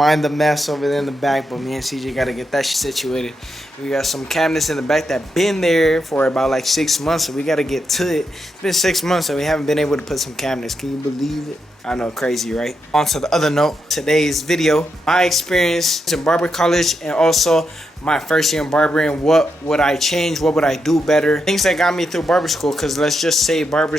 Mind the mess over there in the back, but me and CJ gotta get that shit situated. We got some cabinets in the back that been there for about like 6 months, so we gotta get to it. It's been 6 months and we haven't been able to put some cabinets. Can you believe it? I know, crazy, right? On to the other note, today's video, my experience in barber college and also my first year in barbering. What would I change? What would I do better? Things that got me through barber school, because let's just say barber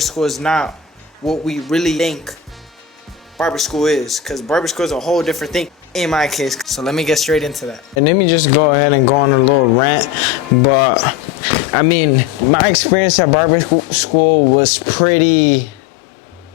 school is not what we really think barber school is, because barber school is a whole different thing in my case. So let me get straight into that. And let me just go ahead and go on a little rant. But I mean, my experience at barber school was pretty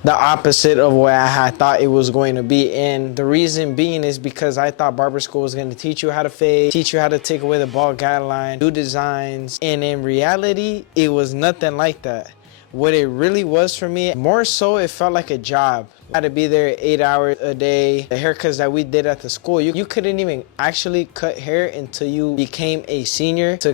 the opposite of what I had thought it was going to be. And the reason being is because I thought barber school was going to teach you how to fade, teach you how to take away the bald guideline, do designs. And in reality, it was nothing like that. What it really was for me, more so it felt like a job. I had to be there 8 hours a day. The haircuts that we did at the school, you couldn't even actually cut hair until you became a senior. To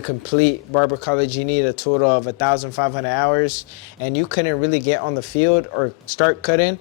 complete barber college, you need a total of 1,500 hours, and you couldn't really get on the field or start cutting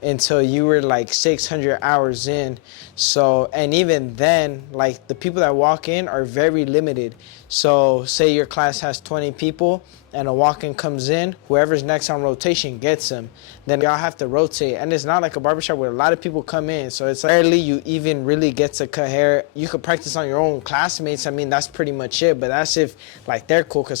until you were like 600 hours in. So, and even then, like, the people that walk in are very limited. So say your class has 20 people and a walk-in comes in, whoever's next on rotation gets them. Then y'all have to rotate. And it's not like a barbershop where a lot of people come in. So it's rarely you even really get to cut hair. You could practice on your own classmates. I mean, that's pretty much it. But that's if like they're cool, because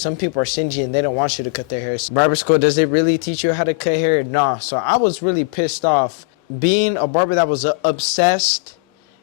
some people are stingy and they don't want you to cut their hair. So barber school, does it really teach you how to cut hair? Nah. So I was really pissed off. Being a barber that was obsessed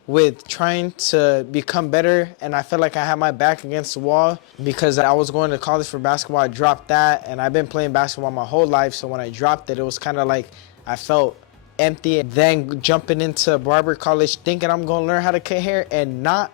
with trying to become better, and I felt like I had my back against the wall because I was going to college for basketball. I dropped that, and I've been playing basketball my whole life, so when I dropped it, it was kind of like I felt empty. And then jumping into barber college thinking I'm going to learn how to cut hair and not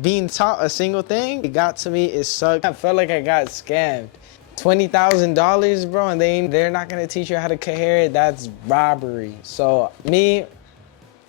being taught a single thing, it got to me, it sucked. I felt like I got scammed. $20,000, bro, and they're not going to teach you how to cut hair. That's robbery. So me,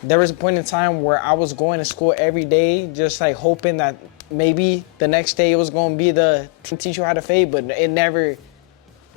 there was a point in time where I was going to school every day, just like hoping that maybe the next day it was going to be to teach you how to fade, but it never,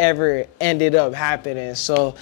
ever ended up happening. So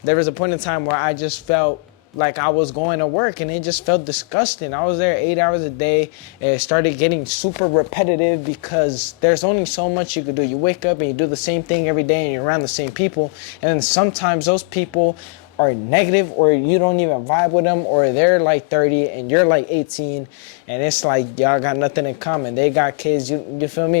there was a point in time where I just felt like I was going to work and it just felt disgusting. I was there 8 hours a day, and it started getting super repetitive because there's only so much you could do. You wake up and you do the same thing every day and you're around the same people, and then sometimes those people are negative, or you don't even vibe with them, or they're like 30 and you're like 18, and it's like y'all got nothing in common. They got kids, you feel me?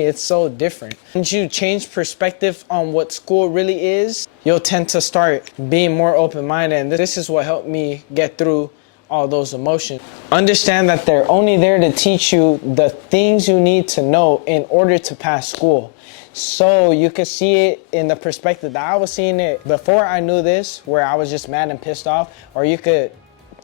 It's so different. Once you change perspective on what school really is, you'll tend to start being more open-minded, and this is what helped me get through all those emotions. Understand that they're only there to teach you the things you need to know in order to pass school. So you could see it in the perspective that I was seeing it before I knew this, where I was just mad and pissed off, or you could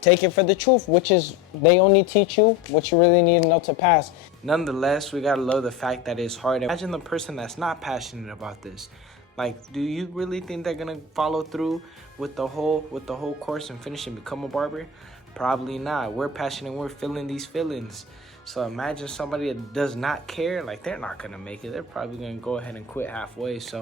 take it for the truth, which is they only teach you what you really need to know to pass. Nonetheless, we gotta love the fact that it's hard. Imagine the person that's not passionate about this. Like, do you really think they're gonna follow through with the whole course and finish and become a barber? Probably not. We're passionate, we're feeling these feelings. So imagine somebody that does not care, like they're not gonna make it. They're probably gonna go ahead and quit halfway. So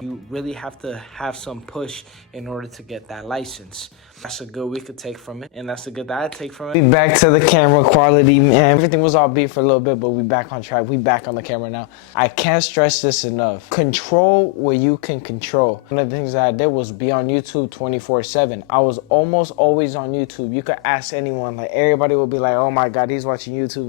you really have to have some push in order to get that license. That's a good we could take from it, and that's a good that I take from it. We back to the camera quality, man. Everything was all beat for a little bit, but we back on track. We back on the camera now. I can't stress this enough. Control what you can control. One of the things that I did was be on YouTube 24/7. I was almost always on YouTube. You could ask anyone, like everybody will be like, oh my God, he's watching YouTube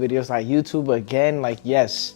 videos. Like, YouTube again? Like, yes,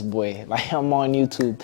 boy. Like, I'm on YouTube.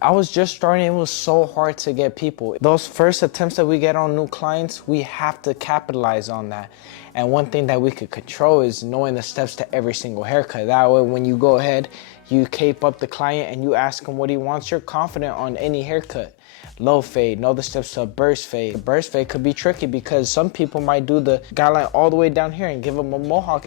I was just starting. It was so hard to get people. Those first attempts that we get on new clients, we have to capitalize on that. And one thing that we could control is knowing the steps to every single haircut. That way, when you go ahead, you cape up the client and you ask him what he wants, you're confident on any haircut. Low fade, know the steps to a burst fade. A burst fade could be tricky because some people might do the guideline all the way down here and give them a mohawk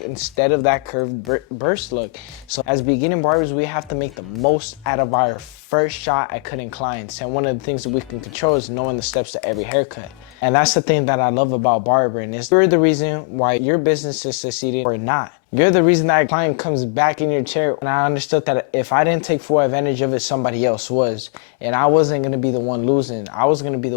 instead of that curved burst look. So as beginning barbers, we have to make the most out of our first shot at cutting clients. And one of the things that we can control is knowing the steps to every haircut. And that's the thing that I love about barbering, is you're the reason why your business is succeeding or not. You're the reason that client comes back in your chair. And I understood that if I didn't take full advantage of it, somebody else was. And I wasn't going to be the one losing. I was going to be the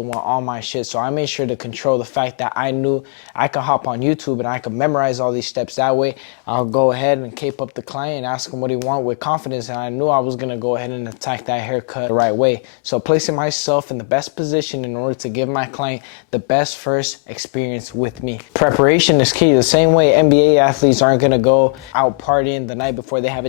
one on my shit. So I made sure to control the fact that I knew I could hop on YouTube and I could memorize all these steps. That way, I'll go ahead and cape up the client and ask him what he wants with confidence. And I knew I was going to go ahead and attack that haircut the right way. So placing myself in the best position in order to give my client the best first experience with me. Preparation is key. The same way NBA athletes aren't going to go out partying the night before they have a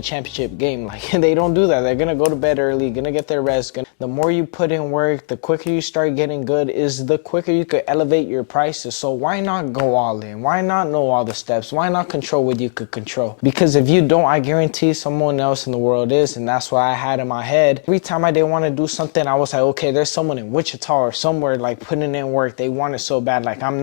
championship game. Like, they don't do that. They're gonna go to bed early, gonna get their rest. The more you put in work, the quicker you start getting good is the quicker you could elevate your prices. So why not go all in? Why not know all the steps? Why not control what you could control? Because if you don't, I guarantee someone else in the world is. And that's why I had in my head, every time I didn't want to do something, I was like, okay, there's someone in Wichita or somewhere like putting in work. They want it so bad, like I'm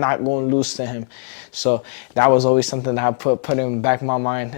not going to lose to him. So that was always something that I put in the back of my mind.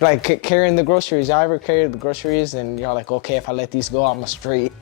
Like carrying the groceries. Y'all ever carry the groceries and you're like, okay, if I let these go, I'm a straight.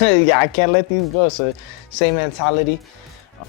Yeah, I can't let these go. So same mentality.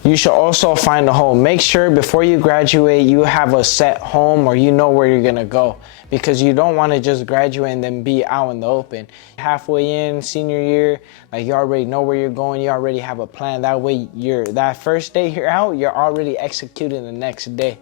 You should also find a home. Make sure before you graduate, you have a set home or you know where you're gonna go, because you don't want to just graduate and then be out in the open. Halfway in senior year, like you already know where you're going, you already have a plan. That way, that first day you're out, you're already executing the next day.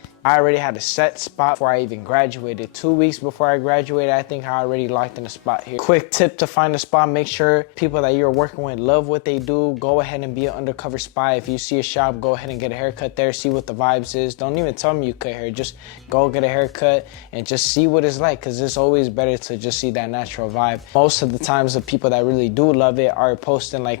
I already had a set spot before I even graduated. 2 weeks before I graduated, I think I already locked in a spot here. Quick tip to find a spot: make sure people that you're working with love what they do. Go ahead and be an undercover spy. If you see a shop, go ahead and get a haircut there. See what the vibes is. Don't even tell them you cut hair. Just go get a haircut and just see what it's like, because it's always better to just see that natural vibe. Most of the times, the people that really do love it are posting like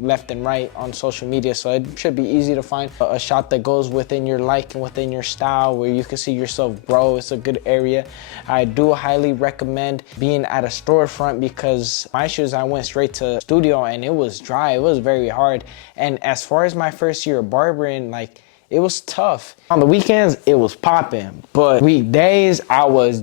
left and right on social media, so it should be easy to find a shop that goes within your like and within your style, where you can see yourself grow. It's a good area. I do highly recommend being at a storefront, because my shoes, I went straight to studio and it was dry. It was very hard. And as far as my first year of barbering, like, it was tough. On the weekends, it was popping, but weekdays, I was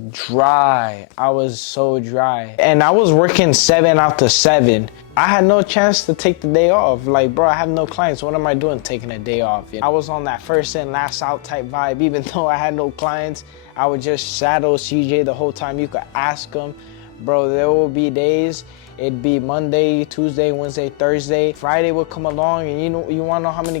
dry. I was so dry. And I was working 7 out to 7. I had no chance to take the day off. Like, bro, I have no clients. What am I doing taking a day off? You know? I was on that first in, last out type vibe. Even though I had no clients, I would just shadow CJ the whole time. You could ask him. Bro, there will be days, it'd be Monday, Tuesday, Wednesday, Thursday. Friday would come along, and you wanna know how many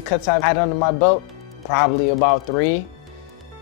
cuts I've had under my belt? Probably about 3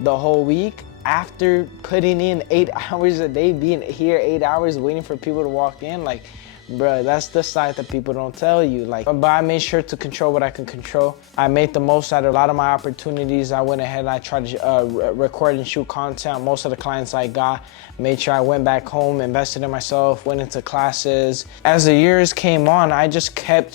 the whole week. After putting in 8 hours a day, being here 8 hours waiting for people to walk in, like, bro, that's the side that people don't tell you. Like, but I made sure to control what I can control. I made the most out of a lot of my opportunities. I went ahead and I tried to record and shoot content. Most of the clients I got, made sure I went back home, invested in myself, went into classes. As the years came on, I just kept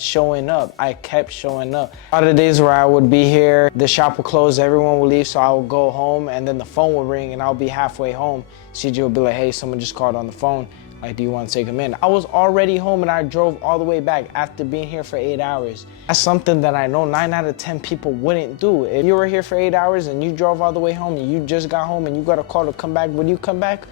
showing up. I kept showing up. A lot of days where I would be here, the shop would close, everyone would leave, so I would go home, and then the phone would ring and I'll be halfway home. CJ would be like, hey, someone just called on the phone. Like, do you want to take him in? I was already home and I drove all the way back after being here for 8 hours. That's something that I know 9 out of 10 people wouldn't do. If you were here for 8 hours and you drove all the way home and you just got home and you got a call to come back, would you come back?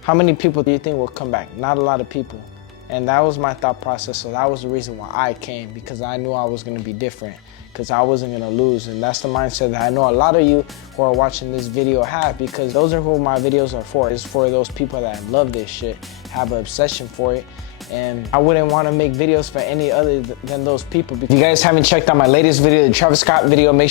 How many people do you think will come back? Not a lot of people. And that was my thought process. So that was the reason why I came, because I knew I was going to be different, because I wasn't going to lose. And that's the mindset that I know a lot of you who are watching this video have, because those are who my videos are for. It's for those people that love this shit, have an obsession for it. And I wouldn't want to make videos for any other than those people. If you guys haven't checked out my latest video, the Travis Scott video, make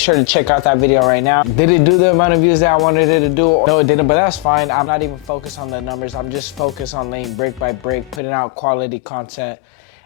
sure to check out that video right now. Did it do the amount of views that I wanted it to do? No, it didn't, but that's fine. I'm not even focused on the numbers. I'm just focused on laying brick by brick, putting out quality content.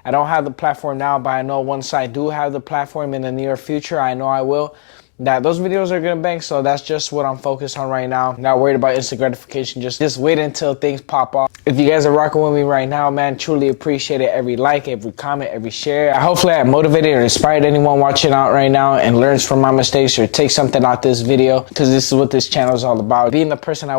I don't have the platform now, but I know once I do have the platform in the near future, I know I will, that those videos are gonna bang. So that's just what I'm focused on right now. Not worried about instant gratification. Just wait until things pop off. If you guys are rocking with me right now, man, truly appreciate it. Every like, every comment, every share. Hopefully I motivated or inspired anyone watching out right now and learns from my mistakes or take something out this video, because this is what this channel is all about. Being the person I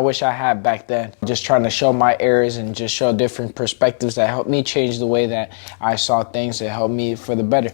wish I had back then. Just trying to show my errors and just show different perspectives that helped me change the way that I saw things, that helped me for the better.